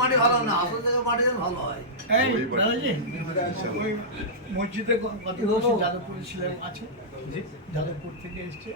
মাটি ভালো না, আসল জায়গায় মাটি যেন ভালো হয়। এই দাদাজি, ওই মসজিদে কত বছর যাদবপুরে ছিলেন আছে, যাদবপুর থেকে এসছে।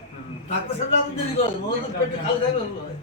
ডাক্তার সাহেব এখন দেরি করেন, ওদের তো পেটে খালি থাকবে ভালো হয়।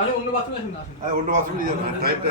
আরে অন্য বাথরুমে আসুন না, আসুন। হ্যাঁ, অন্য বাথরুম নিয়ে যাবেন, টাইমটা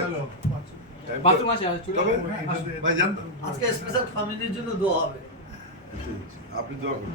বাথরুম আছে, চলে তবে আসুন। ভাই জান তো? আজকে স্পেশাল ফ্যামিলির জন্য দোয়া হবে। আপনি দোয়া করুন।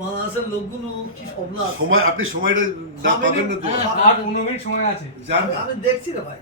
বাংলাদেশের লোকগুলো কি স্বপ্ন আছে। সময় আপনি সময়টা না পাবেন না তো হ্যাঁ, আর 15 মিনিট সময় আছে। জান আমি দেখছি রে ভাই।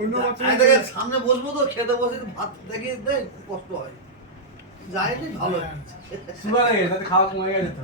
অন্য আমি দেখে সামনে বসবো তো, খেতে বসে ভাত দেখে দেয়, খুব কষ্ট হয়। যাইনি ভালো। সুরা লাগে, তাতে খাওয়া কমে গেছে তো।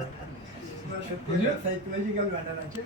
সাইকোলজিক্যাল ম্যাটার আছে,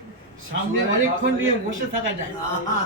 সামনে অনেকক্ষণ নিয়ে বসে থাকা যায়। আহা,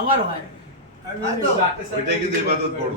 আমার হয় তাই তো? ওইটা কিন্তু ইবাদত বড়।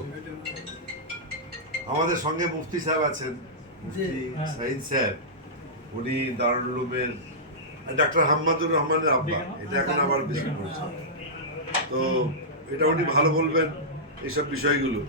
আমাদের সঙ্গে মুফতি সাহেব আছেন, মুফতি সাইদ সাহেব, উনি দারুল উলুমের ডাক্তার হাম্মাদুর রহমানের আব্বা, এটা এখন আবার বেশি করছে। তো এটা উনি ভালো বলবেন এইসব বিষয়গুলো,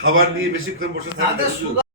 খাবার নিয়ে বেশিক্ষণ বসে যাদের থাকবেন। সুগার